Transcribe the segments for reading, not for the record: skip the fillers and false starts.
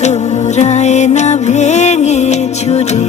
তোরায় না ভেঙে ছুড়ে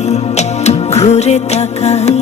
ঘুরে তাকাই,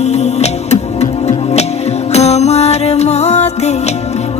আমার মতে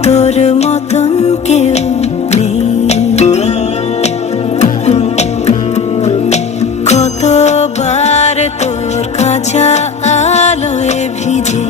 তোর মতন কেউ নেই। কতবার তোর কাঁচা আলোয় ভিজে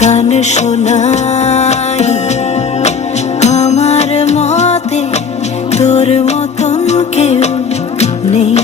গান শোনাই, আমার মতে তোর মতন কেউ নেই।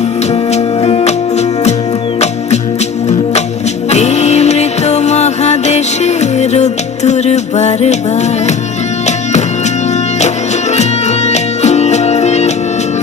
এই মৃত মহাদেশে রোদ্দুর বারবার,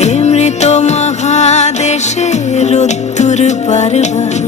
এই মৃত মহাদেশে রোদ্দুর বারবার,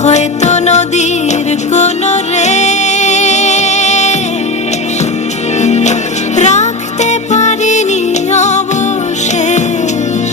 হয়তো নদীর কোন রেশ রাখতে পারিনি অবশেষ,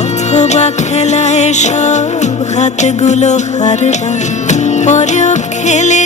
অথবা খেলায় সব হাতগুলো হারবার পরেও খেলে